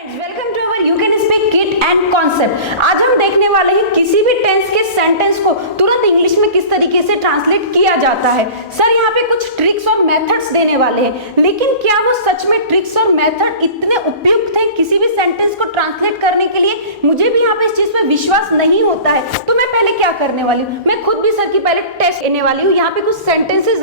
Welcome to our you can speak kit and concept. आज हम देखने वाले हैं किसी भी टेंस के सेंटेंस को तुरंत इंग्लिश में किस तरीके से ट्रांसलेट किया जाता है। सर यहाँ पे कुछ ट्रिक्स और मेथड्स देने वाले हैं, लेकिन क्या वो सच में ट्रिक्स और मेथड इतने उपयुक्त हैं किसी भी सेंटेंस को ट्रांसलेट करने के लिए? मुझे भी यहाँ पे इस चीज पे विश्वास नहीं होता है। तो मैं पहले क्या करने वाली हूँ, मैं खुद भी सर की पहले टेस्ट लेने वाली हूँ। यहाँ पे कुछ सेंटेंसेस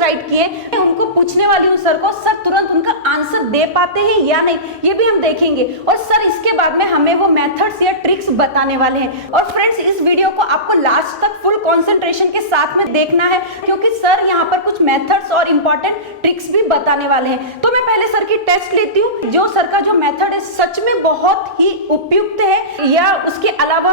राइट किए, मैं उनको पूछने वाली हूँ सर को, सर तुरंत उनका आंसर दे पाते हैं या नहीं, ये भी हम देखेंगे। और सर इसके बाद में हमें वो मेथड्स या ट्रिक्स बताने वाले हैं। और फ्रेंड्स, इस वीडियो को आपको लास्ट तक फुल कंसंट्रेशन के साथ में देखना है, क्योंकि सर यहाँ पर कुछ मेथड्स और इंपॉर्टेंट ट्रिक्स भी बताने वाले हैं। तो मैं पहले सर की टेस्ट लेती हूँ, जो सर का जो मेथड है सच में बहुत ही उपयुक्त है या उसके अलावा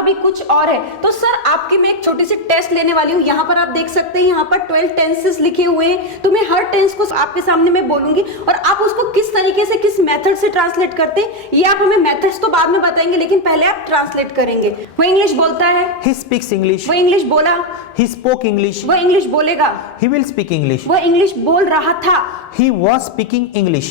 भी कुछ और है। तो सर आपकी मैं एक छोटी सी टेस्ट लेने वाली हूँ। यहाँ पर आप देख सकते हैं, यहाँ पर 12 टेंसेस लिखे हुए हैं। तो मैं हर टेंस को आपके सामने मैं बोलूंगी और आप उसको किस तरीके से किस मेथड से ट्रांसलेट करते हैं, ये आप हमें मेथड्स तो बाद में बताएंगे, लेकिन पहले आप ट्रांसलेट करेंगे। वो इंग्लिश बोलता है, He speaks English. वो इंग्लिश बोला, He spoke English. वो इंग्लिश बोलेगा, He will speak English. वो इंग्लिश बोल रहा था, He was speaking English.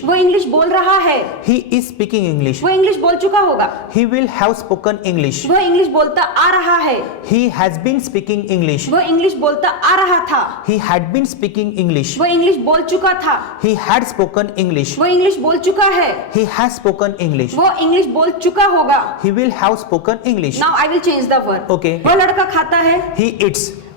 वो इंग्लिश बोल रहा है, He is speaking English. वो इंग्लिश बोल चुका होगा, He will have spoken English. वो इंग्लिश बोलता आ रहा है, He has been speaking English. वो इंग्लिश बोलता आ रहा था, He had been speaking English. वो इंग्लिश बोल चुका था, He had spoken English. वो इंग्लिश बोल चुका है, He has spoken English. वो इंग्लिश बोल चुका होगा। He will have spoken English. Now I will change the word. Okay. वो लड़का खाता है, He eats.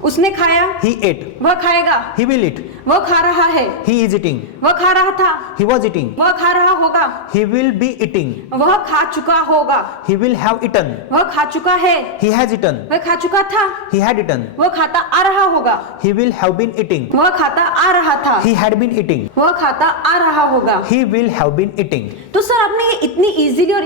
उसने खाया, He ate. वह खाएगा, He will eat. वो खा रहा है, He is eating. वह खा रहा था, He was eating. वह खा रहा होगा, He will be eating. वह खा चुका होगा, He will have eaten. वह खा चुका है, He has eaten. वह खा चुका था, He had eaten. वह खाता आ रहा होगा, He will have been eating. वह खाता आ रहा था, He had been eating. वह खाता आ रहा होगा। He will have been eating. तो सर आपने ये इतनी इजीली और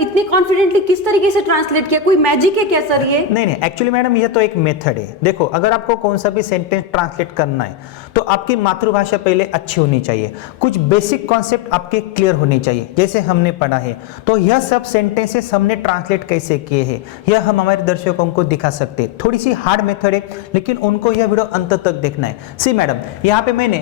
इतनी कॉन्फिडेंटली किस तरीके से ट्रांसलेट किया? कोई मैजिक है क्या सर ये? नहीं, एक्चुअली मैडम ये तो एक मेथड है। देखो, अगर आपको कौन सा भी सेंटेंस ट्रांसलेट करना है तो आपकी मातृभाषा पहले अच्छी होनी चाहिए, कुछ बेसिक कॉन्सेप्ट आपके क्लियर होने चाहिए, जैसे हमने पढ़ा है। तो यह सब सेंटेंसेस हमने ट्रांसलेट कैसे किए हैं यह हम हमारे दर्शकों को दिखा सकते हैं। थोड़ी सी हार्ड मेथड है, लेकिन उनको यह वीडियो अंत तक देखना है। सी मैडम, यहाँ पे मैंने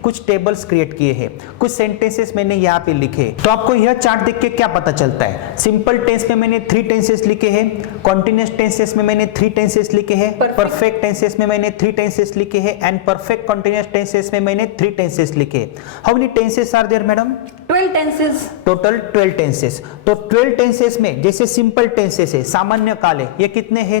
कुछ टेबल्स क्रिएट किए हैं, कुछ सेंटेंसेस मैंने यहाँ पे लिखे। तो आपको यह चार्ट देख के क्या पता चलता है? सिंपल टेंस में मैंने 3 टेंसेस लिखे हैं, कॉन्टिन्यूअस टेंसेस में मैंने 3 टेंसेस लिखे हैं, परफेक्ट टेंसेस में मैंने 3 टेंसेस लिखे हैं, एंड परफेक्ट कॉन्टिन्यूअस टेंसेस में मैंने 3 टेंसेस लिखे। How many tenses are there madam? 12 tenses. Total 12 tenses. तो 12 टेंसेस में जैसे सिंपल टेंसेस है, सामान्य काल है, ये कितने हैं?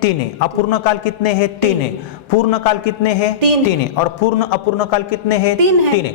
3 है। अपूर्ण काल कितने हैं? 3 है। पूर्ण काल कितने हैं? 3 है। और पूर्ण अपूर्ण काल कितने हैं? 3 है।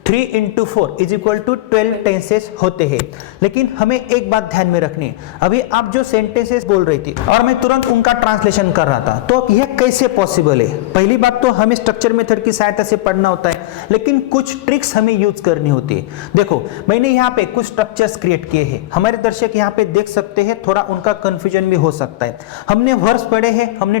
3 into 4 is equal to 12 tenses होते हैं। लेकिन हमें एक बात ध्यान में रखनी है, अभी आप जो सेंटेंसेस बोल रही थी और मैं तुरंत उनका ट्रांसलेशन कर रहा था, तो यह कैसे पॉसिबल है? पहली बात तो हमें स्ट्रक्चर मेथड की सहायता से पढ़ना होता है, लेकिन कुछ ट्रिक्स हमें यूज करनी होती है। देखो, मैंने यहाँ पे कुछ स्ट्रक्चर्स क्रिएट किए हैं, हमारे दर्शक यहाँ पे देख सकते हैं, थोड़ा उनका कंफ्यूजन भी हो सकता है। हमने वर्ब्स पढ़े हैं, हमने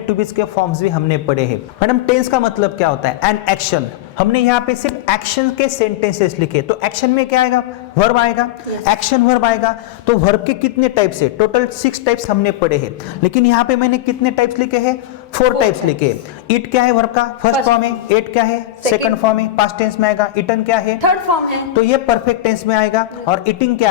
टू बीज के फॉर्म्स भी हमने पढ़े हैं। मैडम, टेंस का मतलब क्या होता है? An action. हमने यहाँ पे सिर्फ एक्शन के सेंटेंसेस लिखे, तो एक्शन में क्या आएगा? वर्ब आएगा। एक्शन वर्ब आएगा। तो वर्ब के कितने टाइप्स है? टोटल 6 टाइप्स हमने पढ़े हैं, लेकिन यहाँ पे मैंने कितने टाइप्स लिखे हैं? 4 टाइप्स लिखे। ईट क्या है वर्ब का? फर्स्ट फॉर्म है। एट क्या है? सेकंड फॉर्म है, पास्ट टेंस में आएगा। ईटन क्या है? थर्ड फॉर्म है। तो ये परफेक्ट टेंस में आएगा। और ईटिंग क्या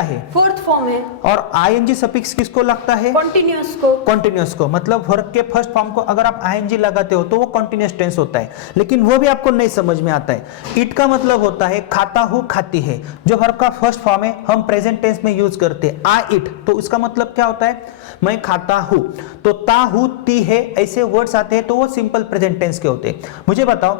है? फोर्थ फॉर्म है। और आईएनजी सफिक्स किसको लगता है? कॉन्टिन्यूअस को। कॉन्टिन्यूअस को, मतलब वर्ब के फर्स्ट फॉर्म को अगर आप आईएनजी लगाते हो तो वो कॉन्टिन्यूअस टेंस होता है, लेकिन वो भी आपको नहीं समझ में आता है। ईट का मतलब होता है खाता हूं, खाती है। जो वर्ब का फर्स्ट फॉर्म है हम प्रेजेंट टेंस में यूज करते हैं, आई ईट, तो इसका मतलब क्या होता है? मैं खाता हूं। तो ता हूं, ती है, ऐसे वर्ड्स आते हैं तो वो सिंपल प्रेजेंट टेंस के होते हैं। मुझे बताओ,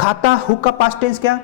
खाता हूं का पास्ट टेंस क्या?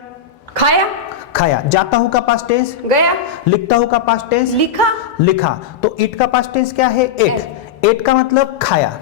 खाया। खाया। जाता हूं का पास्ट टेंस? गया। लिखता हूं का पास्ट टेंस? लिखा। लिखा। तो ईट का पास्ट टेंस क्या है? एट। एट का मतलब खाया।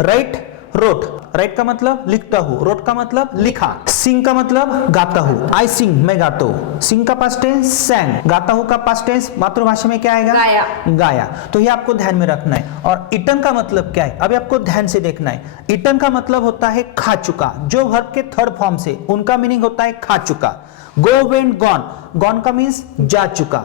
Right, road. राइट का मतलब लिखता हूं, रोट का मतलब लिखा। सिंग का मतलब गाता हूं, आई सिंग, मैं गाता हूं। सिंग का पास्ट टेंस सैंग। गाता हूं का पास्ट टेंस मातृभाषा में क्या आएगा? गाया। गाया। तो ये आपको ध्यान में रखना है। और ईटन का मतलब क्या है? अभी आपको ध्यान से देखना है। ईटन का मतलब होता है खा चुका। जो वर्ब के थर्ड फॉर्म से, उनका मीनिंग होता है खा चुका। गो, वेंट, गॉन। गॉन का मीन्स जा चुका।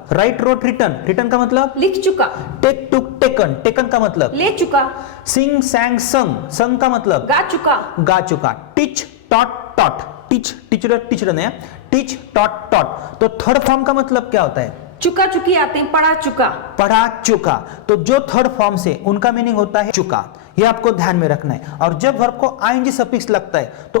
Right, road, return. रिटर्न का मतलब लिख चुका। टेक, टुक, टेकन। टेकन का मतलब ले चुका। सिंग, सैंग, संग। संग का मतलब गा चुका। गा चुका। Teach, taught, taught. Teach, teacher, teacher ने टीच, टॉट, टॉट। तो थर्ड फॉर्म का मतलब क्या होता है? चुका चुकी आते हैं, पढ़ा चुका। पढ़ा चुका। तो जो थर्ड फॉर्म से उनका मीनिंग होता है चुका, ये आपको ध्यान में रखना है। और जब वर्ब को आईएनजी सफिक्स लगता है तो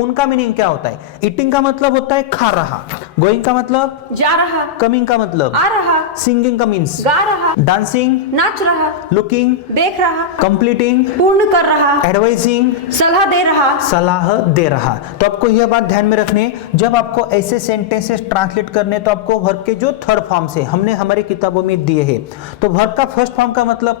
उनका मीनिंग क्या होता है? ईटिंग का मतलब होता है खा रहा, गोइंग का मतलब जा रहा, कमिंग का मतलब आ रहा, सिंगिंग का मीन्स गा रहा, डांसिंग, नाच रहा, लुकिंग, देख रहा, कंप्लीटिंग, पूर्ण कर रहा, एडवाइजिंग, सलाह दे रहा। सलाह दे रहा। तो आपको यह बात ध्यान में रखनी है, जब आपको ऐसे सेंटेंसेस ट्रांसलेट करने तो आपको वर्ब के जो थर्ड फॉर्म से हमने हमारी किताबों में दिए हैं, तो वर्ब का फर्स्ट फॉर्म का मतलब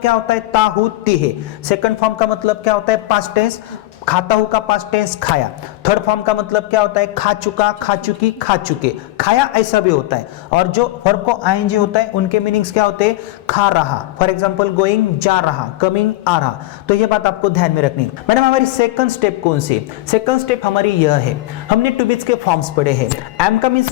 क्या होता है? ता हूं ती है। सेकंड फॉर्म का मतलब क्या होता है? पास्ट टेंस, खाता हूं का पास्ट टेंस खाया। थर्ड फॉर्म का मतलब क्या होता है? खा चुका, खा चुकी, खा चुके, खाया, ऐसा भी होता है। और जो वर्ब को आईएनजी होता है उनके मीनिंग्स क्या होते हैं? खा रहा, फॉर एग्जांपल गोइंग जा रहा, कमिंग आ रहा। तो ये बात आपको ध्यान में रखनी है। मैडम हमारी सेकंड स्टेप कौन सी? सेकंड स्टेप हमारी यह है, हमने टू बीज के फॉर्म्स पढ़े हैं। एम का मीन्स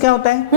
क्या होता है?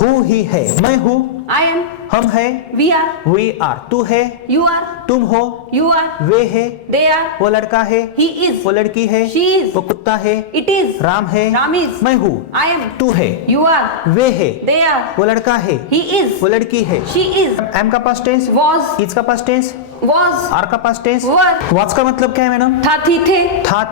हूं ही है, मैं हूं, आई एम, हम है, वी आर, वी आर, तू है, यू आर, तुम हो, यू आर, वे है, दे आर, वो लड़का है, ही इज, वो लड़की है, शी इज, वो कुत्ता है, इट इज, राम है, राम इज, मैं हूँ, आई एम, तू है, यू आर, वे है, दे आर, वो लड़का है, ही इज, वो लड़की है। शी इज, एम का पास्ट टेंस, was, इज का पास्ट टेंस, was, आर का पास्ट टेंस, were, वाज का मतलब क्या है मैडम? था, थी, थे, था,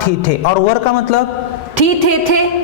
थी, थे। और वर का मतलब थी, थे,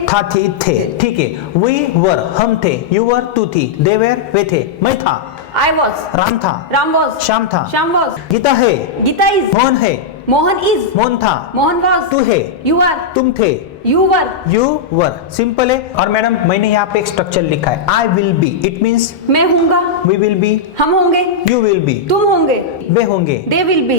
था, थी, थे। ठीक है, वी वर, हम थे, यू वर, तू थी, दे वर, वे थे, मैं था, I was, राम था, Ram was, श्याम था, Shyam was, गीता है, Gita is, मोहन है, Mohan is, मोहन था, Mohan was, तू है, you are, तुम थे, you were, you were. Simple है। और मैडम मैंने यहाँ पे एक स्ट्रक्चर लिखा है, आई विल बी, इट मीन्स मैं हूँगा, वी विल बी, हम होंगे, यू विल बी, तुम होंगे, वे होंगे, they will be,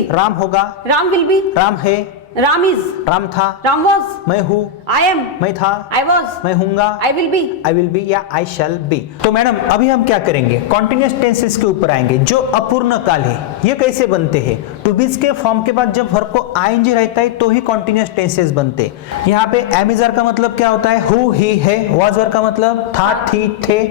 राम होगा, Ram will be, राम है, Ram is, राम था, Ram was, मैं हूँ, I am, मैं था, I was, मैं हूँगा, I will be। I will B या आई शैल बी। तो मैडम अभी हम क्या करेंगे? कॉन्टिन्यूअस टेंसेस के ऊपर आएंगे। जो अपूर्ण काल है ये कैसे बनते हैं? टू बीज के फॉर्म के बाद जब वर्ब को आईएनजी रहता है तो ही कॉन्टिन्यूअस टेंसेस बनते हैं। यहाँ पे एम इज आर का मतलब क्या होता है? हु, ही, है। वाज वर का मतलब था, थी, थे।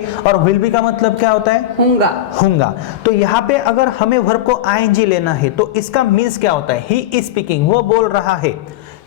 और विल बी का मतलब क्या होता है? हूँगा, होगा। तो यहाँ पे अगर हमें वर्ब को आईएनजी लेना है तो इसका मीन्स क्या होता है? ही इज स्पीकिंग, वो बोल रहा है।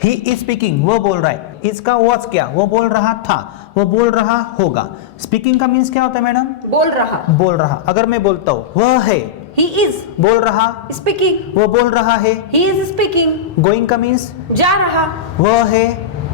ही इज स्पीकिंग, वो बोल रहा है। इसका वॉज क्या? वो बोल रहा था, वो बोल रहा होगा। स्पीकिंग का मीन्स क्या होता है मैडम? बोल रहा, बोल रहा। अगर मैं बोलता हूँ वह है, he is, बोल रहा, speaking, वो बोल रहा है। he is speaking, गोइंग का मीन्स जा रहा, वह है,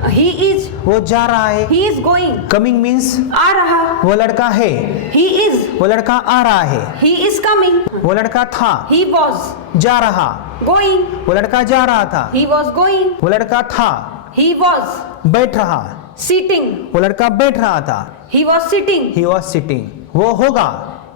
he is, वो जा रहा है। he is going, coming means आ रहा, वो लड़का है, he is, वो लड़का आ रहा है। he is coming, वो लड़का था, he was, जा रहा, going, वो लड़का जा रहा था। he was going, वो लड़का था, he was, बैठ रहा, sitting, वो लड़का बैठ रहा था। he was sitting, he was sitting, वो होगा,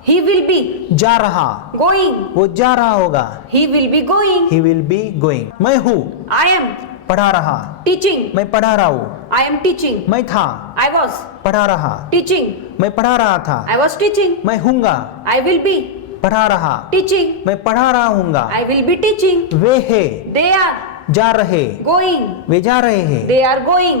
he will be, जा रहा, going, वो जा रहा होगा। he will be going, he will be going. मैं हूँ, I am पढ़ा रहा, teaching, मैं पढ़ा रहा हूँ। I am teaching, मैं था, I was पढ़ा रहा, teaching, मैं पढ़ा रहा था। I was teaching, मैं हूँगा, I will be पढ़ा रहा, teaching, मैं पढ़ा रहा हूँगा। I will be teaching, वे है, they are जा रहे, going, वे जा रहे हैं। they are going,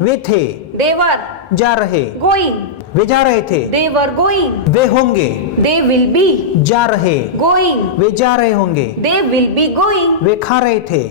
वे थे, they were जा रहे, going, वे जा रहे थे। they were going, वे होंगे, they will be जा रहे, going, वे जा रहे होंगे। they will be going, वे खा रहे थे,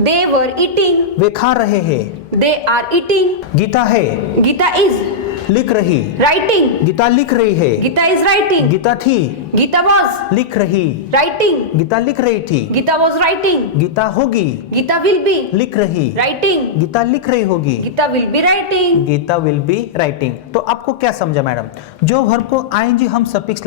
they were eating, वे खा रहे हैं। they are eating, गीता है, Gita is लिख रही, writing, गीता लिख रही है। Gita is writing, गीता थी, Gita was लिख रही, writing, गीता लिख रही थी। Gita was writing, गीता होगी, Gita will be लिख रही, writing, गीता लिख रही होगी। Gita will be writing, Gita will be writing. तो आपको क्या समझा मैडम? जो वर्ब को आईएनजी हम सफिक्स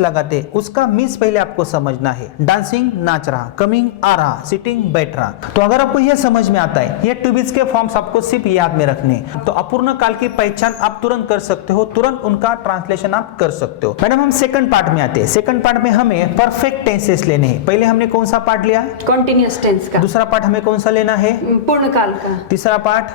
लगाते हैं उसका मीन्स पहले आपको समझना है। डांसिंग, नाच रहा, कमिंग, आ रहा, सिटिंग, बैठ रहा। तो अगर आपको यह समझ में आता है, ये टू बीज के फॉर्म्स आपको सिर्फ याद में रखने हैं, तो अपूर्ण काल की पहचान आप तुरंत कर सकते हो, तुरंत उनका ट्रांसलेशन आप कर सकते हो। मैडम हम सेकंड पार्ट में आते हैं। सेकंड पार्ट में हमें परफेक्ट टेंसेस लेने हैं। पहले हमने कौन सा पार्ट लिया? continuous tense का, दूसरा पार्ट हमें कौन सा लेना है? पूर्ण काल का, तीसरा पार्ट,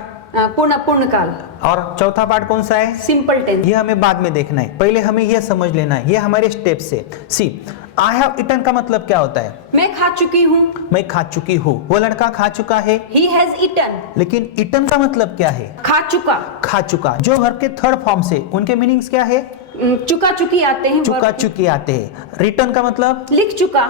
पूर्ण काल, और चौथा पार्ट कौन सा है? simple tense। ये हमें बाद में देखना है, पहले हमें यह समझ लेना है। ये हमारे स्टेप्स है। सी, आई हैव ईटन का मतलब क्या होता है? मैं खा चुकी हूँ, मैं खा चुकी हूँ। वो लड़का खा चुका है। he has eaten, लेकिन ईटन का मतलब क्या है? खा चुका, खा चुका। जो वर्ब के थर्ड फॉर्म से उनके मीनिंग्स क्या है? चुका चुकी आते हैं, चुका चुकी आते हैं। रिटर्न का मतलब? लिख चुका,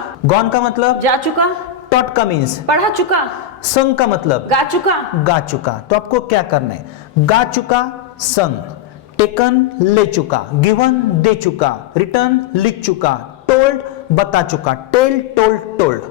गॉन का मतलब? जा चुका, टॉट का मीन्स? पढ़ा चुका, संग का मतलब? गा चुका, गा चुका। तो आपको क्या करना है? गा चुका, संग, टेकन ले चुका, गिवन दे चुका, रिटर्न लिख चुका, टोल्ड बता चुका, tell told told,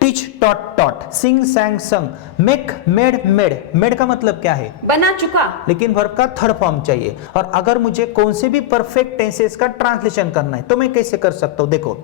teach taught taught, sing sang sung, make made made, made का मतलब क्या है? बना चुका। लेकिन वर्ब का थर्ड फॉर्म चाहिए। और अगर मुझे कौन से भी परफेक्ट टेंसेस का ट्रांसलेशन करना है तो मैं कैसे कर सकता हूं? देखो,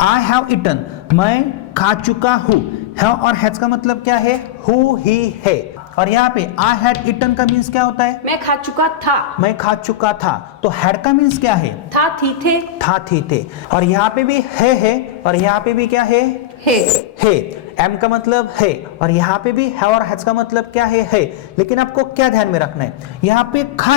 आई हैव ईटन, मैं खा चुका हूं। हैव और हैज का मतलब क्या है? हु ही है। और यहाँ पे आई हैड ईटन का मीन्स क्या होता है? मैं खा चुका था। मैं खा चुका था। तो हैड का मीन्स क्या है? था थी थे। था थी थे। और यहाँ पे भी है और यहाँ पे भी क्या है? है। एम का मतलब है और यहाँ पे भी है और हैज का मतलब क्या है। लेकिन आपको क्या ध्यान में रखना है? यहाँ पे खा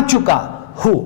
चुका हूं,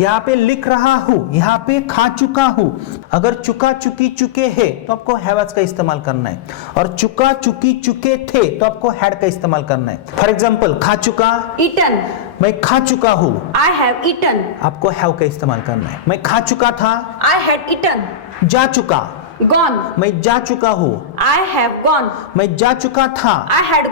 यहाँ पे लिख रहा हूं, यहाँ पे खा चुका हूं। अगर चुका चुकी चुके हैं तो आपको हैव का इस्तेमाल करना है, और चुका चुकी चुके थे तो आपको हैड का इस्तेमाल करना है। फॉर एग्जाम्पल, खा चुका, ईटन, मैं खा चुका हूं, आई हैव ईटन। आपको हैव का इस्तेमाल करना है। मैं खा चुका था, आई हैड ईटन। जा चुका, गॉन, मैं जा चुका हूं, आई हैव गॉन। मैं जा चुका था, I had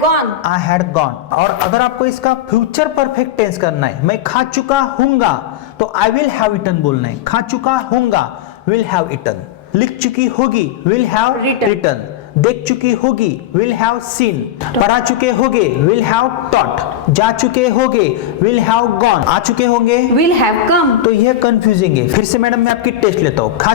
gone. I had gone. और अगर आपको इसका फ्यूचर परफेक्ट टेंस करना है, मैं खा चुका हूंगा तो आई विल हैव ईटन बोलना है। खा चुका हूंगा, विल हैव ईटन। लिख चुकी होगी, विल हैव रिटन। देख चुकी होगी, विल हैव सीन। पढ़ा चुके होगे, विल हैव टॉट। जा चुके होगे, विल हैव गॉन। आ चुके होंगे, विल हैव कम। तो यह कंफ्यूजिंग है। फिर से मैडम मैं आपकी टेस्ट लेता हूं। खा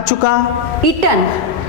चुका, ईटन,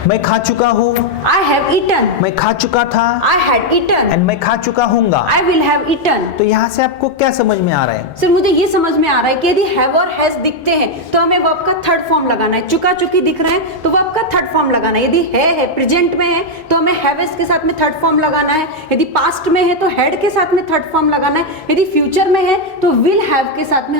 मैं खा चुका हूं, आई हैव ईटन। मैं खा चुका था, आई हैड ईटन। एंड मैं खा चुका हूंगा। I will have eaten. तो यहाँ से आपको क्या समझ में आ रहा है? सर मुझे ये समझ में आ रहा है कि यदि हैव और हैज दिखते हैं तो हमें वर्ब का थर्ड फॉर्म लगाना है। चुका चुकी दिख रहे हैं तो वर्ब का थर्ड फॉर्म लगाना है। यदि है प्रेजेंट में है तो हमें हैवेस के साथ में थर्ड फॉर्म लगाना है। यदि पास्ट में है तो हैड के साथ में थर्ड फॉर्म लगाना है। यदि फ्यूचर में है तो विल हैव के साथ में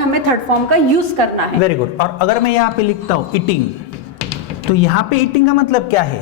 हमें थर्ड फॉर्म का यूज करना है। Very good. और अगर मैं यहाँ पे लिखता हूँ ईटिंग, तो यहाँ पे ईटिंग का मतलब क्या है?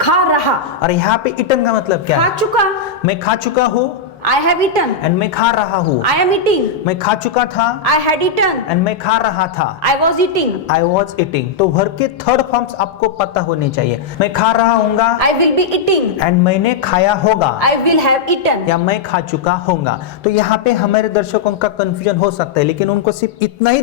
खा रहा। और यहाँ पे ईटन का मतलब क्या खा है? चुका। मैं खा चुका हूँ, आई हैव ईटन। एंड मैं खा रहा हूँ। I am eating. मैं खा चुका था, आई हैड ईटन। एंड मैं खा रहा था। I was eating. I was eating. तो वर्ब के थर्ड फॉर्म्स आपको पता होने चाहिए। मैं खा रहा हूँगा, I will be eating. And मैंने खाया होगा, आई विल हैव ईटन। या मैं खा चुका होऊंगा। तो यहाँ पे हमारे दर्शकों का कंफ्यूजन हो सकता है, लेकिन उनको सिर्फ इतना ही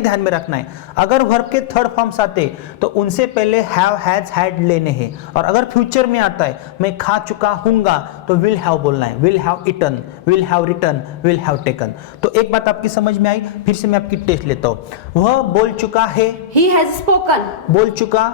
ध्यान में रखना है, अगर वर्ब के थर्ड फॉर्म्स आते तो उनसे पहले हैव, हैज, हैड लेने हैं। और अगर फ्यूचर में आता है मैं खा चुका हूंगा तो विल हैव बोलना है। Will have eaten, will have written, will have taken. तो एक बात आपकी समझ में आई। फिर से मैं आपकी टेस्ट लेता हूं। वह बोल चुका है, ही हैज स्पोकन। बोल चुका,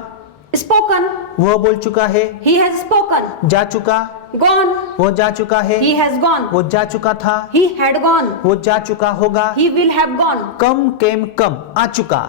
स्पोकन। वह बोल चुका है, ही हैज स्पोकन। जा चुका, गॉन। वो जा चुका है, ही हैज गॉन। वो जा चुका था, ही हैड गॉन। वो जा चुका होगा, ही विल हैव गॉन। कम केम कम, आ चुका,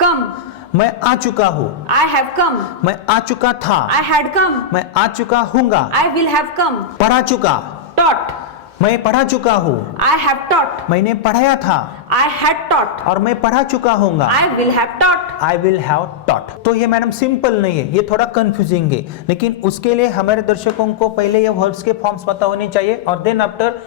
कम। मैं आ चुका हूं, आई हैव कम। मैं आ चुका था, आई हैड कम। मैं आ चुका हूंगा, आई विल हैव कम। पढ़ा चुका, टॉट। मैं पढ़ा चुका हूं, आई हैव टॉट। मैंने पढ़ाया था, आई हैड टॉट। और मैं पढ़ा चुका हूंगा, I will have taught. I will have taught. तो ये मैडम सिंपल नहीं है, ये थोड़ा कंफ्यूजिंग है, लेकिन उसके लिए हमारे दर्शकों को पहले ये वर्ब्स के फॉर्म्स पता होने चाहिए, और देन आफ्टर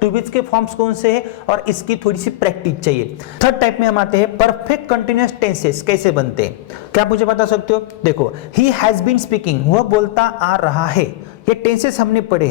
टू बीज के फॉर्म्स कौन से हैं और इसकी थोड़ी सी प्रैक्टिस चाहिए। थर्ड टाइप में हम आते हैं परफेक्ट कंटिन्यूअस टेंसेस कैसे बनते हैं। क्या आप मुझे बता सकते हो? देखो, ही हैज बीन स्पीकिंग, वह बोलता आ रहा है, ये टेंसेस हमने पढ़े।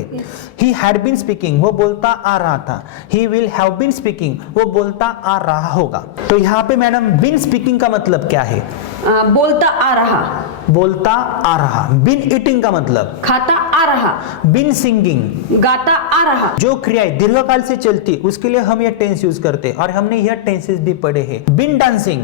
ही हैड बीन स्पीकिंग, वो बोलता आ रहा था। He will have been speaking, वो बोलता आ रहा होगा। तो यहाँ पे मैडम बीन स्पीकिंग का मतलब क्या है? बोलता आ रहा। बोलता आ रहा। बीन ईटिंग का मतलब? खाता आ रहा। बीन सिंगिंग, गाता आ रहा। जो क्रियाएं दीर्घकाल से चलती उसके लिए हम यह टेंस यूज करते हैं, और हमने यह टेंसेस भी पढ़े हैं। बीन डांसिंग,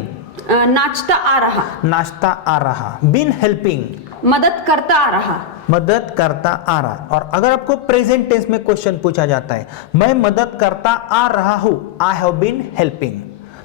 नाचता आ रहा। नाचता आ रहा। बीन हेल्पिंग, मदद करता आ रहा। मदद करता आ रहा। और अगर आपको प्रेजेंट टेंस में क्वेश्चन पूछा जाता है, मैं मदद करता आ रहा हूं, आई हैव बीन हेल्पिंग।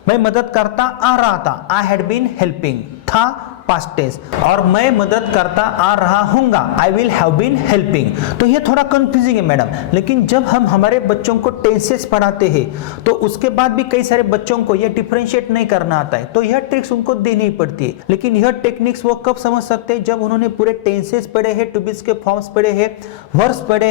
मैं मदद करता आ रहा था, आई हैड बीन हेल्पिंग, था पास्ट टेंस। और मैं मदद करता आ रहा हूंगा, I will have been helping. तो ये थोड़ा कंफ्यूजिंग है मैडम, लेकिन जब हम हमारे बच्चों को टेंसेस पढ़ाते हैं तो उसके बाद भी कई सारे बच्चों को यह डिफरेंशिएट नहीं करना आता है, तो यह ट्रिक्स उनको देनी ही पड़ती है। लेकिन यह टेक्निक्स वो कब समझ सकते हैं? जब उन्होंने पूरे टेंसेस पढ़े हैं, टू बीज के फॉर्म्स पढ़े हैं, वर्ब्स पढ़े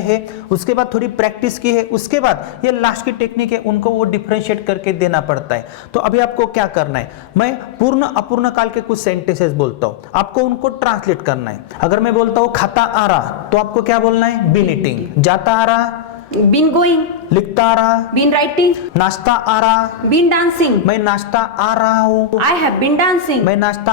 हैं, उसके बाद थोड़ी प्रैक्टिस की है, उसके बाद ये लास्ट की टेक्निक है, उनको वो डिफरेंशिएट करके देना पड़ता है। तो अभी आपको क्या करना है, मैं पूर्ण अपूर्ण काल के कुछ सेंटेंसेस बोलता हूं, आपको उनको ट्रांसलेट करना है। अगर मैं बोलता हूं खाता आ रहा, तो आपको क्या बोलना है? Been eating. जाता आ रहा, बीन गोइंग। लिखता आ रहा, बीन राइटिंग, नाश्ता आ रहा, बीन डांसिंग, मैं नाश्ता आ रहा हूँ, आई हैव बीन डांसिंग, मैं नाश्ता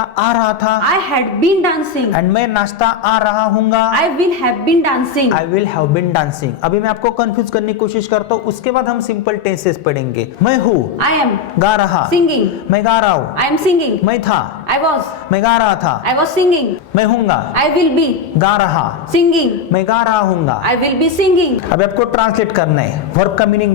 आ रहा था, I had been dancing, and मैं नाश्ता आ रहा हूँगा, I will have been dancing. I will have been dancing. अभी मैं आपको कंफ्यूज करने की कोशिश करता हूँ, उसके बाद हम सिंपल टेंसेस पढ़ेंगे। मैं हूँ, आई एम गा रहा, सिंगिंग, मैं गा रहा हूँ, आई एम सिंगिंग, मैं था, आई वॉज, मैं गा रहा था, आई वॉज सिंगिंग, मैं हूँगा, आई विल बी गा रहा, सिंगिंग, मैं गा रहा हूँगा। I will be singing. अब आपको ट्रांसलेट करना है, वर्ब का मीनिंग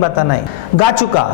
बताना है। गा चुका,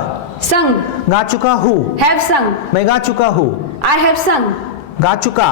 संग, गा चुका हूँ, हैव संग, मैं गा चुका हूँ, आई हैव संग, गा चुका,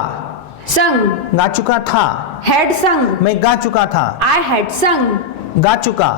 संग, गा चुका था, हैड संग, मैं गा चुका था, आई हैड संग, गा चुका,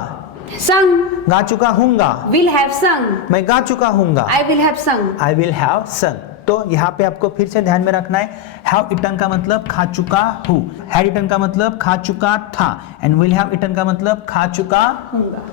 संग, गा चुका हूँगा, विल हैव संग, मैं गा चुका हूँगा, आई विल हैव संग। आई विल हैव संग। तो यहाँ पे आपको फिर से ध्यान में रखना है, हैव इटन का मतलब खा चुका हूँ, हैड इटन का मतलब खा चुका था, एंड विल हैव इटन का मतलब खा चुका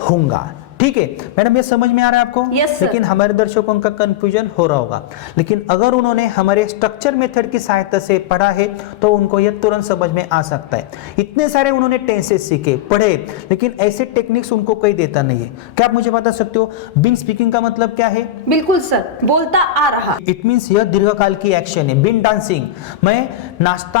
हूँगा। ठीक है मैडम, ये समझ में आ रहा है आपको? Yes, sir. लेकिन हमारे दर्शकों का कंफ्यूजन हो रहा होगा, लेकिन अगर उन्होंने हमारे स्ट्रक्चर मेथड की सहायता से पढ़ा है तो उनको यह तुरंत समझ में आ सकता है। इतने सारे उन्होंने टेंसेस सीखे, पढ़े, लेकिन ऐसे टेक्निक्स उनको कोई देता नहीं है। क्या आप मुझे बता सकते हो बिन स्पीकिंग का मतलब क्या है? बिल्कुल सर, बोलता आ रहा। इट मीन्स यह दीर्घकाल की एक्शन है। बिन डांसिंग, मैं नाश्ता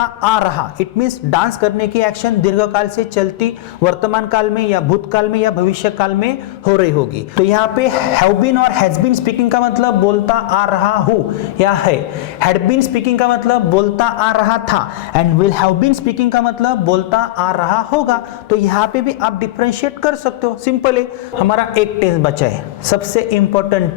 आ रहा, इट मीन्स डांस करने की एक्शन दीर्घकाल से चलती वर्तमान काल में या भूतकाल में या भविष्य काल में हो रही होगी। तो यहाँ पे हैव बीन और हैज बीन स्पीकिंग का मतलब बोलता आ रहा हूँ या है, हैड बीन स्पीकिंग का मतलब बोलता आ रहा था, and will have been speaking का मतलब बोलता आ रहा होगा। तो यहाँ पे भी आप डिफरेंशिएट कर सकते हो, सिंपल है। हमारा एक टेंस बचा है, सबसे इंपॉर्टेंट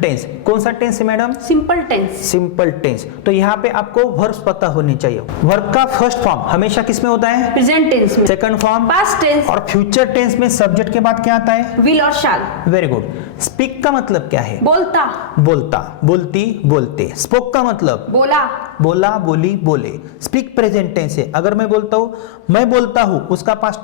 टेंस। कौन सा टेंस है madam? Simple tense. Simple tense. तो यहाँ पे आपको वर्ब्स पता होने चाहिए। वर्ब का फर्स्ट फॉर्म हमेशा किस में होता है? प्रेजेंट टेंस में। Second form past tense. और फ्यूचर टेंस में सब्जेक्ट के बाद क्या आता है? विल और शाल। Very good. स्पीक का मतलब क्या है? बोलता, बोलता, बोलती, बोलते। स्पोक का मतलब बोला, बोला, बोली, बोले। स्पीक प्रेजेंट टेंस है। अगर मैं बोलता हूं, मैं बोलता हूं, उसका पास्ट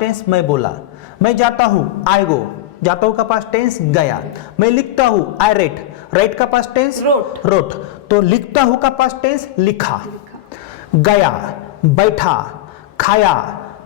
टेंस मैं बोला। मैं जाता हूं, आई गो, जाता हूं का पास्ट टेंस गया। मैं लिखता हूं, आई राइट, राइट का पास्ट टेंस रोट, रोट। तो लिखता हूं का पास्ट टेंस लिखा। गया, बैठा, खाया,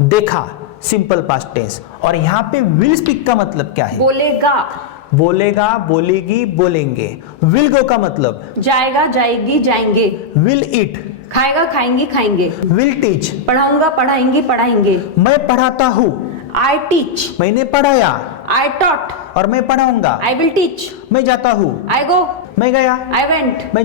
देखा, सिंपल पास्ट टेंस। और यहां पे विल स्पीक का मतलब क्या है? बोलेगा, बोलेगा, बोलेगी, बोलेंगे। विल गो का मतलब जाएगा, जाएगी, जाएंगे। विल ईट, खाएगा, खाएंगी, खाएंगे। विल टीच, पढ़ाऊंगा, पढ़ाएंगी, पढ़ाएंगे। मैं पढ़ाता हूं, आई टीच, मैंने पढ़ाया। आई टॉट, और मैं पढ़ाऊंगा। आई विल टीच, मैं जाता हूं, आई गो, मैं गया। आई वेंट, मैं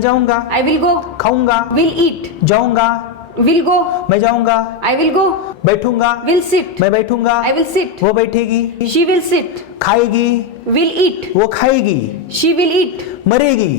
जाऊंगा, आई विल गो, खाऊंगा। विल ईट, जाऊंगा, विल गो, मैं जाऊंगा। आई विल गो, बैठूंगा, विल सिट, मैं बैठूंगा। आई विल सिट, वो बैठेगी। शी विल सिट, खाएगी, विल ईट, वो खाएगी। शी विल ईट, मरेगी,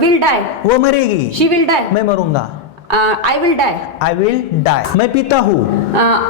विल डाई, वो मरेगी। शी विल डाई, मैं मरूंगा, I will die, I will die. मैं पीता हूं,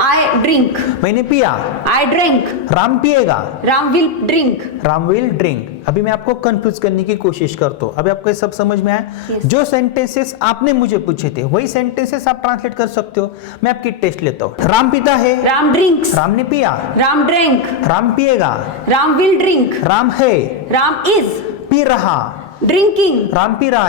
आई ड्रिंक, मैंने पिया। आई ड्रिंक, राम पिएगा, Ram will drink. Ram will drink. अभी मैं आपको कंफ्यूज करने की कोशिश करता हूँ। अभी आपको ये सब समझ में आया? Yes. जो सेंटेंसेस आपने मुझे पूछे थे वही सेंटेंसेस आप ट्रांसलेट कर सकते हो। मैं आपकी टेस्ट लेता हूँ। राम पीता है, राम ड्रिंक्स, राम ने पिया। राम ड्रिंक, राम पिएगा, राम विल ड्रिंक, राम है। राम इज पी रहा, ड्रिंकिंग, राम पी रहा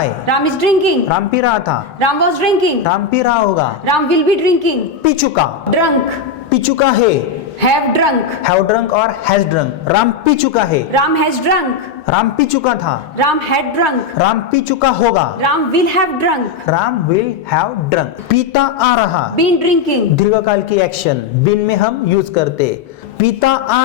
है। राम इज ड्रिंकिंग, राम पी रहा था, राम वॉज ड्रिंकिंग, राम पी रहा होगा। Ram will be drinking. P चुका, ड्रंक, पी चुका है। हैव ड्रंक, हैव ड्रंक और हैज ड्रंक। राम पी चुका है, राम हैज ड्रंक, राम पी चुका था, राम हैड ड्रंक, राम पी चुका होगा। Ram will have drunk, Ram will have drunk. पीता आ रहा, बीन ड्रिंकिंग, दीर्घकाल की एक्शन बिन में हम यूज करते। पीता आ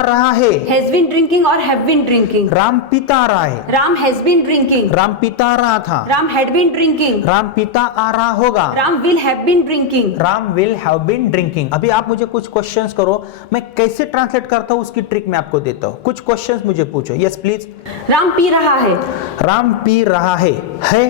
रहा है, हैज बीन ड्रिंकिंग और हैव बीन ड्रिंकिंग। राम पीता आ रहा है, Ram has been drinking, Ram पीता आ रहा था, Ram had been drinking, Ram पीता आ रहा होगा। Ram will have been drinking. Ram will have been drinking. अभी आप मुझे कुछ क्वेश्चंस करो, मैं कैसे ट्रांसलेट करता हूँ उसकी ट्रिक मैं आपको देता हूँ। कुछ क्वेश्चंस मुझे पूछो। Yes please. राम पी रहा है, राम पी रहा है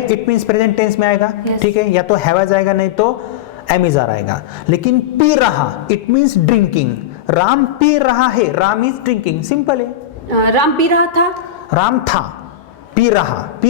इट मींस प्रेजेंट टेंस में आएगा। Yes. ठीक है, या तो हैव जाएगा नहीं तो एमिजार आएगा। लेकिन पी रहा इट मींस ड्रिंकिंग। राम पी रहा है, राम इज ड्रिंकिंग। सिंपल है। राम पी रहा था, राम था, पी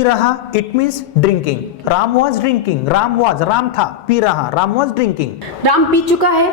रहा it means drinking. Ram was drinking, Ram था, पी रहा, राम वॉज ड्रिंकिंग। राम पी चुका है,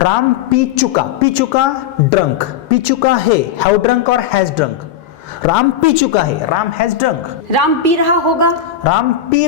राम पी चुका ड्रंक, पी चुका है, हैव ड्रंक और हैज ड्रंक। राम पी चुका है, राम हैज ड्रंक। राम पी रहा होगा, राम पी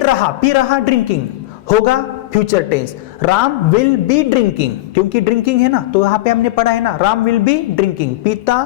रहा ड्रिंकिंग होगा future tense. Ram will be drinking, क्योंकि ड्रिंकिंग है ना, तो यहाँ पे हमने पढ़ा है ना, राम विल बी ड्रिंकिंग, पीता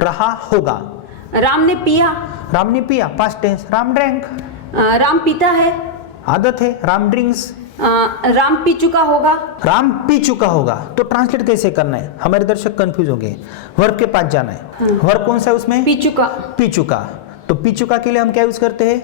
रहा होगा। राम ने पिया, राम ने पिया, past tense, Ram drank. Ram पीता है, आदत है, राम ड्रिंक्स। राम पी चुका होगा। राम पी चुका होगा, तो ट्रांसलेट कैसे करना है? हमारे दर्शक कंफ्यूज होंगे। वर्ब के पास जाना है। वर्ब कौन सा है उसमें? पी चुका। पी चुका। तो पी चुका के लिए हम क्या यूज करते हैं?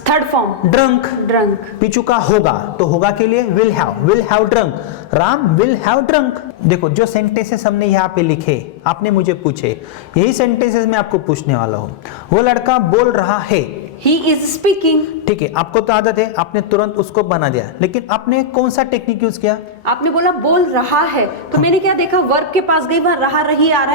Third form, drunk. ड्रंक। पी चुका होगा, तो होगा के लिए will have drunk. Ram will have drunk. देखो जो सेंटेंसेस हमने यहाँ पे लिखे, आपने मुझे पूछे, यही सेंटेंसेस मैं आपको पूछने वाला हूँ। वो लड़का बोल रहा है, He is speaking। ठीक है, आपको तो आदत है, आपने तुरंत उसको बना दिया, लेकिन आपने कौन सा टेक्निक यूज किया? आपने बोला बोल रहा है, तो मैंने क्या देखा, वर्ब के पास गई, वहां रहा रही आ रहा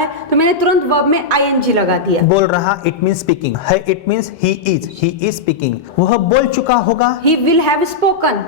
है, तो मैंने तुरंत वर्ब में ing लगा दिया। बोल रहा इट मीन स्पीकिंग है, it means he is speaking. वह बोल चुका होगा। He will have spoken।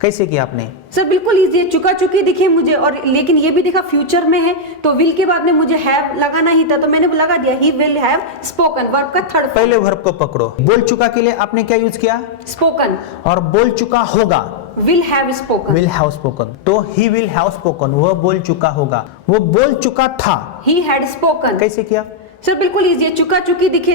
कैसे किया आपने? सर बिल्कुल इजी है, चुका चुकी दिखे मुझे, और लेकिन ये भी दिखा फ्यूचर में है, तो विल के बाद में मुझे हैव लगाना ही था, तो मैंने लगा दिया ही विल हैव स्पोकन, वर्ब का थर्ड। पहले वर्ब को पकड़ो। बोल चुका के लिए आपने क्या यूज किया? स्पोकन। और बोल चुका होगा will have spoken. Will have spoken, तो ही विल हैव स्पोकन, वह बोल चुका होगा। वो बोल चुका था, ही हैड स्पोकन। कैसे किया? सर बिल्कुल इजी है, चुका चुकी दिखे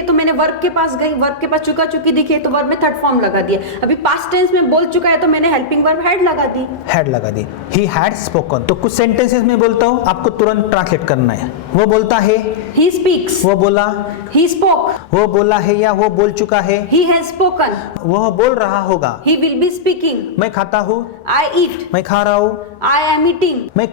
तो मैंने वर्ब के पास गई, वर्ब के पास चुका चुकी दिखे तो वर्ब में थर्ड फॉर्म लगा दिया। अभी पास्ट टेंस में बोल चुका है तो मैंने हेल्पिंग वर्ब हैड लगा दी। हैड लगा दी, ही हैड स्पोकन। तो कुछ सेंटेंसेस में बोलता हूँ, आपको तुरंत ट्रांसलेट करना है। वो बोलता है, ही स्पीक्स। वो बोला, ही स्पोक। वो बोला है या वो बोल चुका है, ही हैज स्पोकन। वह बोल रहा होगा, ही विल बी स्पीकिंग। मैं खाता हूँ, आई ईट। मैं खा रहा हूँ, आई एम ईटिंग। मैं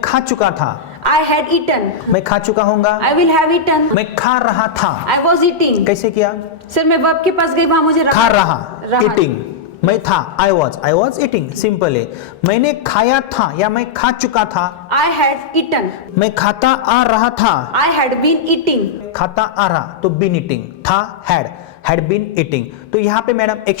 खा चुका था, आई हैड ईटन। मैं खा चुका हूँगा, आई विल हैव ईटन। मैं खा रहा था। I was eating. कैसे किया? सर मैं वर्ब के पास गई, वहां मुझे खा रहा, ईटिंग। मैं था, आई वॉज ईटिंग, सिंपल है। मैंने खाया था या मैं खा चुका था। I had eaten. मैं खाता आ रहा था। I had been eating. खाता आ रहा, तो बीन ईटिंग, था हैड बीन ईटिंग। तो यहाँ पे मैडम एक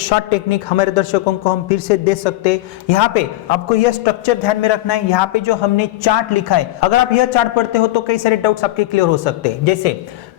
शॉर्ट टेक्निक हमारे दर्शकों को हम फिर से दे सकते हैं। यहाँ पे आपको यह स्ट्रक्चर ध्यान में रखना है। यहाँ पे जो हमने चार्ट लिखा है, अगर आप यह चार्ट पढ़ते हो तो कई सारे डाउट्स आपके क्लियर हो सकते हैं। जैसे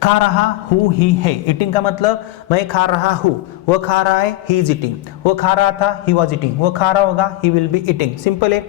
खा रहा हूँ, ही है, ईटिंग का मतलब मैं खा रहा हूँ, वो खा रहा है, ही इज ईटिंग, वो खा रहा था, ही वॉज ईटिंग, वो खा रहा होगा, he will be eating. Simple है।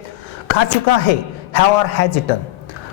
खा चुका है, हैव और हैज ईटन,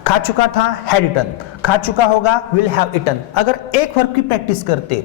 खा चुका था, हैड ईटन, खा चुका होगा, विल हैव ईटन। अगर एक वर्ब की प्रैक्टिस करते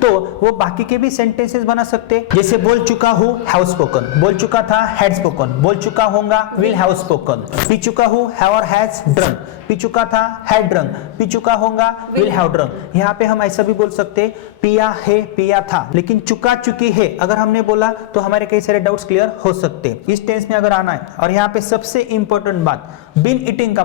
तो वो बाकी के भी सेंटेंसेस बना सकते, जैसे बोल चुका हूँ, हैव स्पोकन, बोल चुका था, हैड स्पोकन, बोल चुका होगा, विल हैव स्पोकन, पी चुका हूँ, हैव और हैज ड्रंक, पी चुका था, हैड ड्रंक, पी चुका होगा, विल हैव ड्रंक। यहाँ पे हम ऐसा भी बोल सकते, पिया है, पिया था, लेकिन चुका चुकी है अगर हमने बोला तो हमारे कई सारे डाउट्स क्लियर हो सकते। इस टेंस में अगर आना है, और यहाँ पे सबसे इंपॉर्टेंट बात, बिन ईटिंग का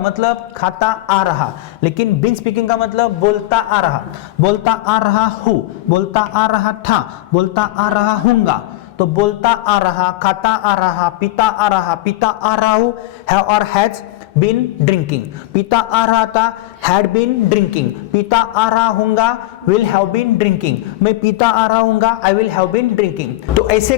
मतलब खाता आ रहा, लेकिन बिन स्पीकिंग का मतलब बोलता आ रहा। बोलता आ रहा हूँ, बोलता आ रहा था, बोलता आ रहा हूँगा। तो बोलता आ रहा, खाता आ रहा, पीता आ रहा, पीता आ रहा हूँ, हैव और हैज बीन ड्रिंकिंग, पीता आ रहा था, हैड बीन ड्रिंकिंग, पीता आ रहा हूँगा, विल हैव बीन ड्रिंकिंग, मैं पीता आ रहा हूँगा, I will have been drinking. तो ऐसे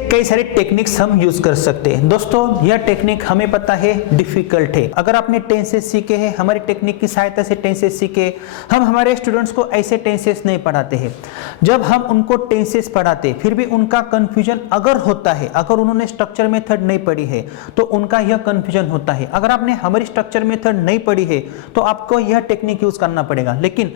कई सारे टेक्निक्स हम यूज कर सकते हैं। दोस्तों यह टेक्निक हमें पता है डिफिकल्ट है। अगर आपने टेंसेस सीखे हैं, हमारी टेक्निक की सहायता से टेंसेस सीखे, हम हमारे स्टूडेंट्स को ऐसे टेंसेस नहीं पढ़ाते हैं। जब हम उनको टेंसेस पढ़ाते फिर भी उनका कंफ्यूजन अगर होता है, अगर उन्होंने स्ट्रक्चर मेथड नहीं पढ़ी है तो उनका यह कंफ्यूजन होता है। अगर आपने हमारी स्ट्रक्चर मेथड नहीं पढ़ी है तो आपको यह टेक्निक यूज करना पड़ेगा। लेकिन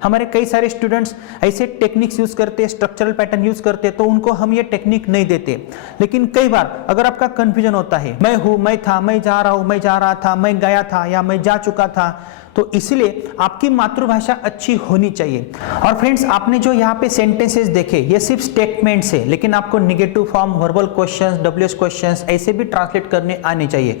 हमारे कई सारे स्टूडेंट्स ऐसे टेक्निक्स यूज करते, स्ट्रक्चरल पैटर्न यूज करते, तो उनको हम ये टेक्निक नहीं देते। लेकिन कई बार अगर आपका कंफ्यूजन होता है, मैं हूं, मैं था, मैं जा रहा हूं, मैं जा रहा था, मैं गया था या मैं जा चुका था, तो इसलिए आपकी मातृभाषा अच्छी होनी चाहिए। और फ्रेंड्स आपने जो यहाँ पे सेंटेंसेस देखे ये सिर्फ स्टेटमेंट्स है, लेकिन आपको negative form, verbal questions, WH questions ऐसे भी ट्रांसलेट करने आने चाहिए।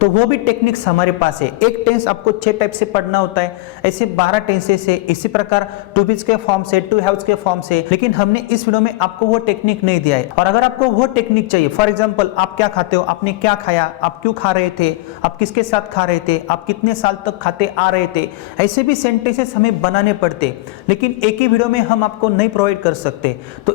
तो वो भी टेक्निक्स हमारे पास है। एक टेंस आपको 6 टाइप से पढ़ना होता है, ऐसे 12 टेंसेस है। इसी प्रकार टू बीज के फॉर्म से, टू हैव्स के फॉर्म से, लेकिन हमने इस वीडियो में आपको वो टेक्निक नहीं दिया है। और अगर आपको वो टेक्निक चाहिए, फॉर एग्जाम्पल आप क्या खाते हो, आपने क्या खाया, आप क्यों खा रहे थे, आप किसके साथ खा रहे थे, आप कितने साल तक खाते आ रहे थे, ऐसे भी सेंटेंसेस हमें बनाने पड़ते, लेकिन एक ही वीडियो में हम आपको नहीं प्रोवाइड कर सकते। तो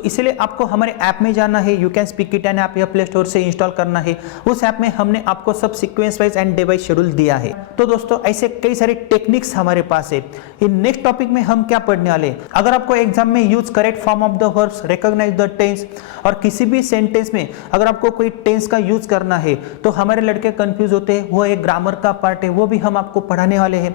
इसलिए आपको हमारे ऐप में जाना है, you can speak it and app या प्ले स्टोर से इंस्टॉल करना है। उस ऐप में हमने आपको सब sequence wise and day wise schedule दिया है। तो दोस्तों ऐसे कई सारे टेक्निक्स हमारे पास है। इन नेक्स्ट टॉपिक में हम क्या पढ़ने वाले, अगर आपको एग्जाम में use correct form of the verbs, recognise the tense, और किसी भी सेंटेंस में अगर आपको कोई टेंस का यूज करना है तो हमारे लड़के कंफ्यूज होते हैं, वो एक ग्रामर का पार्ट है, वो भी हम आपको पढ़ाने वाले हैं।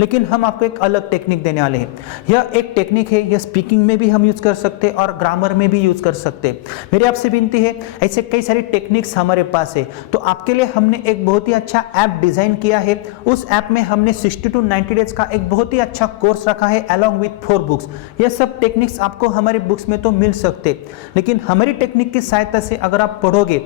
लेकिन हम आपको एक अलग टेक्निक देने वाले हैं। यह एक टेक्निक है, यह स्पीकिंग में भी हम यूज कर सकते हैं और ग्रामर में भी यूज कर सकते हैं। मेरी आपसे विनती है, ऐसे कई सारी टेक्निक्स हमारे पास है, तो आपके लिए हमने एक बहुत ही अच्छा ऐप डिजाइन किया है। उस ऐप में हमने 60 to 90 डेज का एक बहुत ही अच्छा कोर्स रखा है अलॉन्ग विथ 4 बुक्स। यह सब टेक्निक्स आपको हमारे बुक्स में तो मिल सकते, लेकिन हमारी टेक्निक की सहायता से अगर आप पढ़ोगे,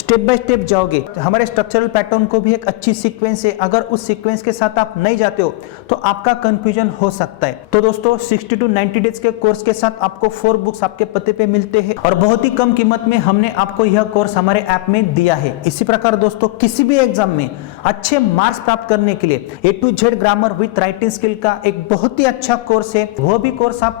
स्टेप बाय स्टेप जाओगे, हमारे स्ट्रक्चरल पैटर्न को भी एक अच्छी सीक्वेंस है, अगर उस सीक्वेंस के साथ आप नहीं जाते हो तो आपका कंफ्यूजन हो सकता है। तो दोस्तों 60 to 90 डेज के कोर्स के साथ आपको 4 बुक्स आपके पते पे मिलते हैं और बहुत ही कम कीमत में हमने आपको यह कोर्स हमारे ऐप में दिया है। इसी प्रकार दोस्तों किसी भी एग्जाम में अच्छे मार्क्स प्राप्त करने के लिए A to Z grammar with writing skill का एक बहुत ही अच्छा कोर्स है, वो भी कोर्स आप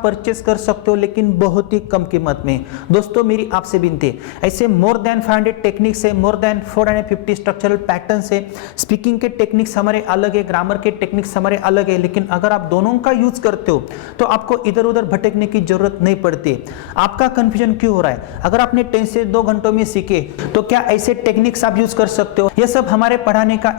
परचेस कर सकते हो, लेकिन बहुत ही कम कीमत में। दोस्तों मेरी आपसे विनती है, ऐसे मोर देन 500 टेक्निक्स है, मोर देन 450 स्ट्रक्चरल पैटर्न्स है। स्पीकिंग के टेक्निक्स हमारे अलग है, ग्रामर के टेक्निक्स हमारे अलग है, लेकिन अगर आप दोनों का यूज करते हो तो आपको इधर उधर भटकने की जरूरत नहीं पड़ती। आपका कंफ्यूजन क्यों हो रहा है? अगर आपने 10 से 2 घंटों में सीखे तो क्या ऐसे टेक्निक्स आप यूज कर सकते हो? यह सब हमारे पढ़ाने का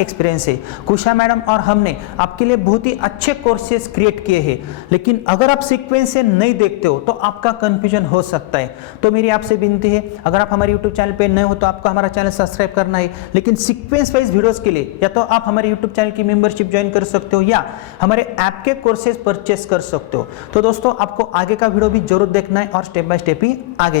एक्सपीरियंस है। कुशा मैडम और हमने आपके लिए बहुत ही अच्छे कोर्सेज क्रिएट किए हैं, लेकिन अगर आप सीक्वेंस से नहीं देखते हो तो आपका कंफ्यूजन हो सकता है। तो मेरी आपसे विनती है, अगर आप हमारे यूट्यूब चैनल पे नए हो तो आपको हमारा चैनल सब्सक्राइब करना है, लेकिन सीक्वेंस वाइज वीडियोस के लिए या तो आप हमारे यूट्यूब चैनल की मेंबरशिप ज्वाइन कर सकते हो या हमारे ऐप के कोर्सेज परचेस कर सकते हो। तो दोस्तों आपको आगे का वीडियो भी जरूर देखना है और स्टेप बाय स्टेप ही आगे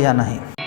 जाना है।